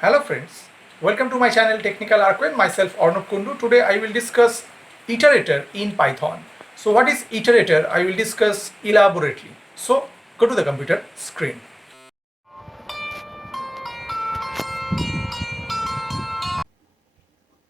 Hello friends, welcome to my channel Technical Arcane. Myself Arnab Kundu. Today I will discuss Iterator in Python. So what is Iterator? I will discuss elaborately. So go to the computer screen.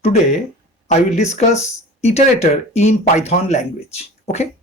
Today I will discuss Iterator in Python language. Okay,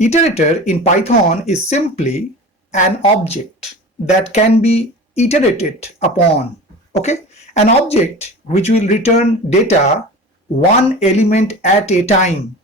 Iterator in Python is simply an object that can be iterated upon. Okay, an object which will return data one element at a time.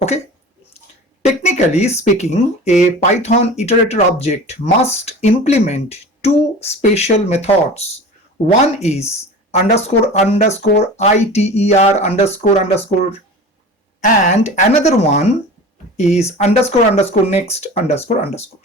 Okay, technically speaking, a Python iterator object must implement two special methods. One is underscore underscore iter underscore underscore, and another one is underscore underscore next underscore underscore,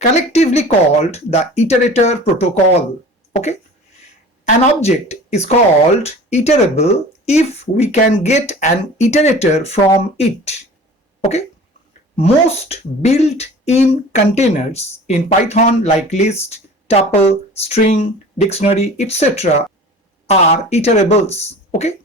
collectively called the iterator protocol. Okay, an object is called iterable if we can get an iterator from it. Okay, most built-in containers in Python like list, tuple, string, dictionary, etc. are iterables. Okay,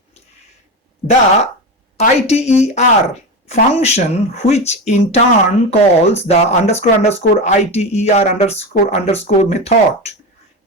the iter function, which in turn calls the underscore underscore iter underscore underscore method,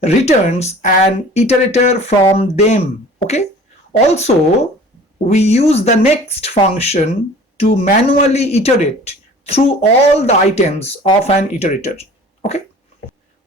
returns an iterator from them. Okay, also we use the next function to manually iterate through all the items of an iterator. Okay,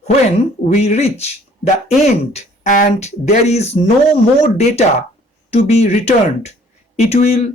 when we reach the end and there is no more data to be returned, it will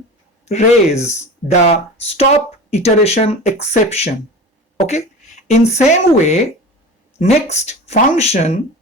raise the stop iteration exception. Okay, in same way, next function,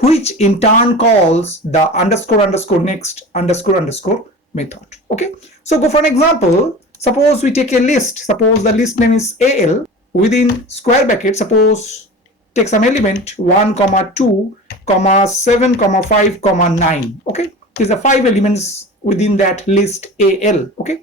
which in turn calls the underscore underscore next underscore underscore method. Okay, so go for an example. Suppose we take a list. Suppose the list name is al. Within square bracket, suppose take some element 1 comma 2 comma 7 comma 5 comma 9. Okay, these are 5 elements within that list al. Okay,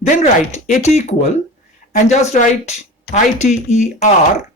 then write at equal and just write iter,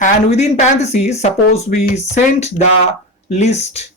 and within parentheses suppose we sent the list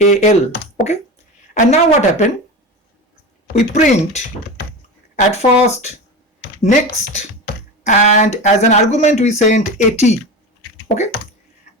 al. Okay, and now what happened? We print at first next, and as an argument we sent at. Okay,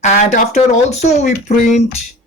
and after also we print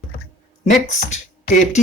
next at.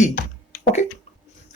Okay,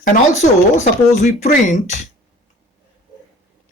and also suppose we print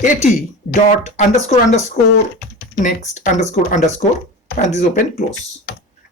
at dot underscore underscore next underscore underscore, and this open close,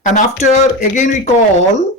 and after again we call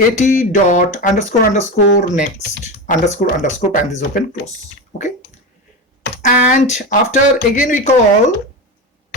at dot underscore underscore next underscore underscore, and this open close. Okay, and after again we call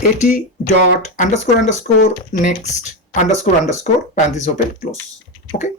at dot underscore underscore next underscore underscore, parenthesis open close. Okay,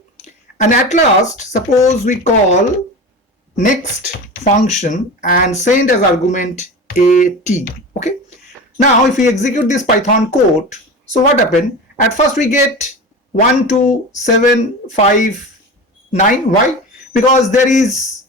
and at last suppose we call next function and send as argument at. Okay, now if we execute this Python code, so what happened? At first we get 1 2 7 5 9. Why? Because there is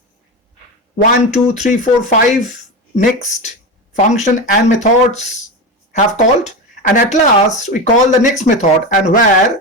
1 2 3 4 5 next function and methods have called, and at last we call the next method, and where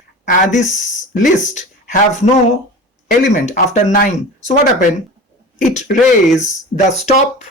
this list have no element after 9. So what happened? It raise the stop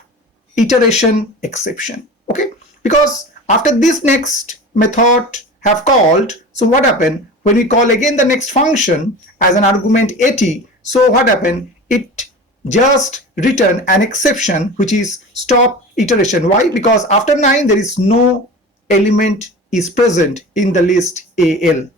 iteration exception. Okay, because after this next method have called, so what happened? When we call again the next function as an argument at, so what happened? It just return an exception which is stop iteration. Why? Because after 9 there is no element is present in the list al.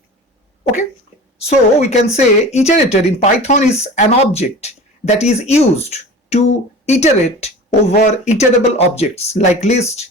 Okay, so we can say iterator in Python is an object that is used to iterate over iterable objects like list,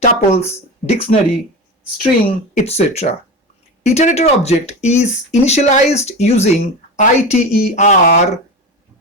tuples, dictionary, string, etc. Iterator object is initialized using iter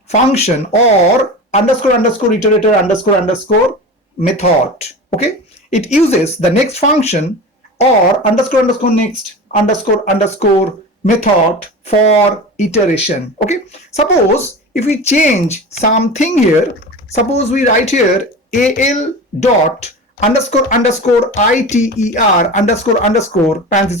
function or underscore underscore iterator underscore underscore method. Okay, it uses the next function or underscore underscore next underscore underscore method for iteration. Okay, suppose if we change something here, suppose we write here al dot underscore underscore iter underscore underscore, parenthesis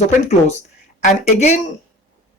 open close, and again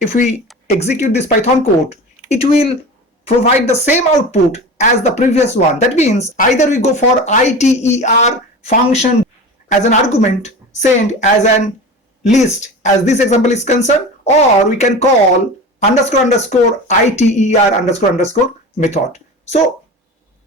if we execute this Python code, it will provide the same output as the previous one. That means either we go for iter function as an argument sent as an list, as this example is concerned, or we can call underscore underscore iter underscore underscore method. So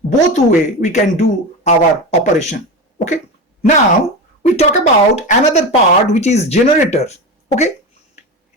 both way we can do our operation. Okay, now we talk about another part, which is generator. Okay,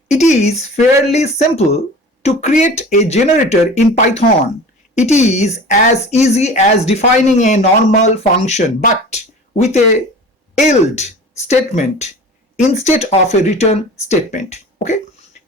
it is fairly simple to create a generator in Python. It is as easy as defining a normal function, but with a yield statement instead of a return statement. Okay,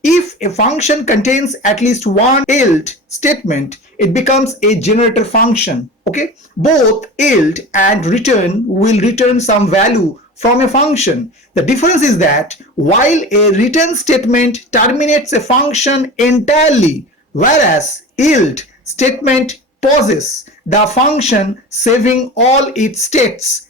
if a function contains at least one yield statement, it becomes a generator function. Okay, both yield and return will return some value from a function. The difference is that while a return statement terminates a function entirely, whereas yield statement pauses the function, saving all its states,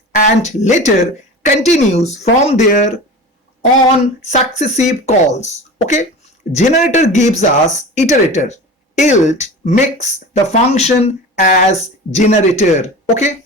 and later continues from there on successive calls. Okay, generator gives us iterator. Yield makes the function as generator. Okay,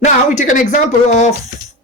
now we take an example of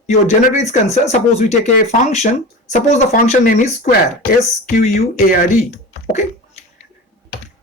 your generator is concerned. Suppose we take a function. Suppose the function name is square, square. Okay,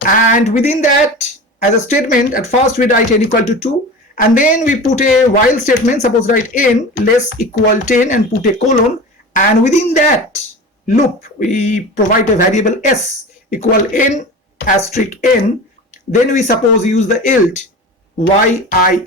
and within that, as a statement, at first we write n equal to 2, and then we put a while statement. Suppose write n less equal 10 and put a colon, and within that loop we provide a variable s equal n asterisk n. Then we suppose use the yield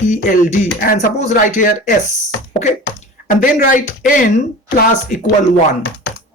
yield, and suppose write here s. Okay, and then write n plus equal 1.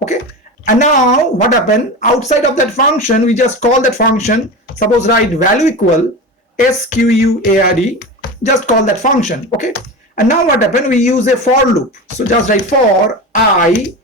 Okay, and now what happened, outside of that function we just call that function. Suppose write value equal square, just call that function. Okay, and now what happened, we use a for loop. So just write for I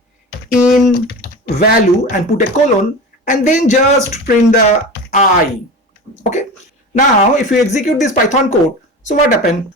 in value and put a colon, and then just print the I. Okay, now if we execute this Python code, so what happened,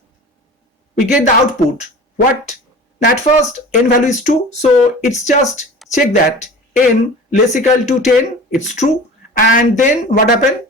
we get the output. What, at first n value is 2, so it's just check that n less equal to 10, it's true. And then what happened,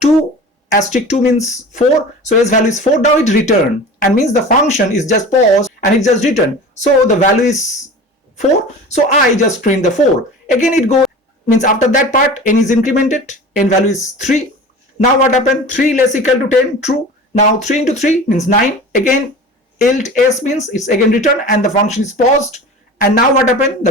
2 asterisk 2 means 4, so s value is 4. Now it returned, and means the function is just paused and it just returned, so the value is 4, so I just print the 4. Again it goes, means after that part n is incremented, n value is 3. Now what happened, 3 less equal to 10, true. Now 3 into 3 means 9. Again yield s means it's again returned and the function is paused. And now what happened, the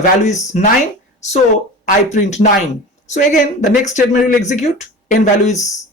value is 9, so I print 9. So again the next statement will execute, n value is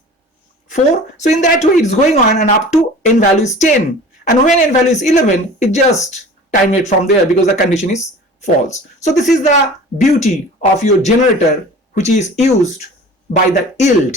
4. So in that way it's going on, and up to n value is 10. And when n value is 11, it just terminate from there because the condition is false. So this is the beauty of your generator, which is used by the yield,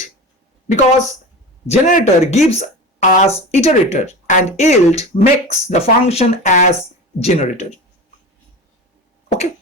because generator gives us iterator and yield makes the function as generator. Okay,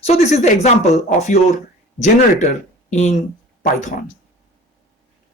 so this is the example of your generator in Python.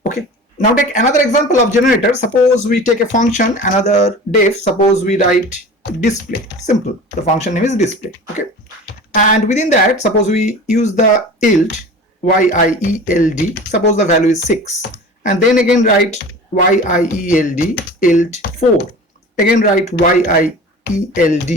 Okay, now take another example of generator. Suppose we take a function, another def. Suppose we write display. Simple, the function name is display. Okay, and within that, suppose we use the yield yield. Suppose the value is 6, and then again write yield 4. Again write yield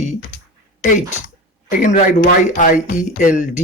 8. Again write yield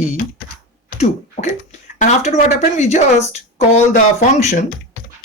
2. Okay, and after what happened, we just call the function,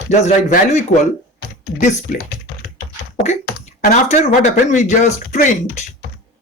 just write value equal display. Okay, and after what happened, we just print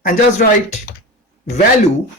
and just write value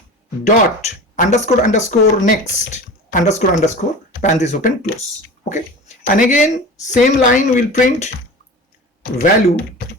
dot underscore underscore next underscore underscore parenthesis open close. Okay, and again same line will print value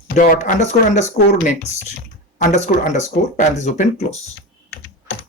dot underscore underscore next underscore underscore parenthesis open close.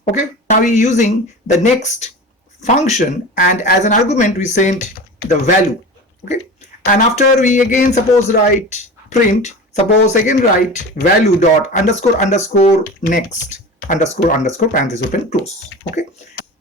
Okay, now we're using the next function, and as an argument we send the value. Okay, and after we again suppose write print, suppose again write value dot underscore underscore next underscore underscore parenthesis open close. Okay,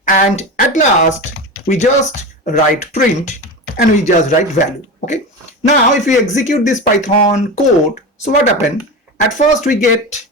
and at last we just write print and we just write value. Okay, now if we execute this Python code, so what happened, at first we get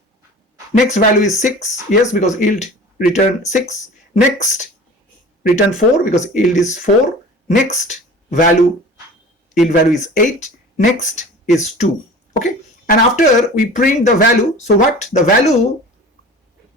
next value is 6, yes, because yield return 6. Next return 4 because yield is 4. Next value, yield value is 8. Next is 2. Okay, and after we print the value, so what the value,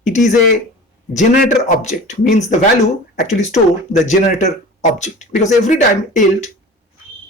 it is a generator object, means the value actually store the generator object, because every time yield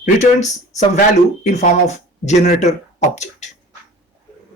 returns some value in form of generator object.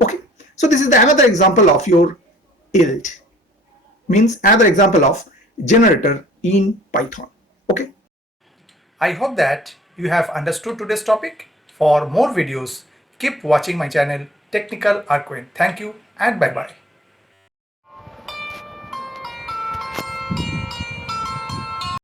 Okay, so this is another example of your yield, means another example of generator in Python. Okay, I hope that you have understood today's topic. For more videos, keep watching my channel Technical Arquin. Thank you and bye bye.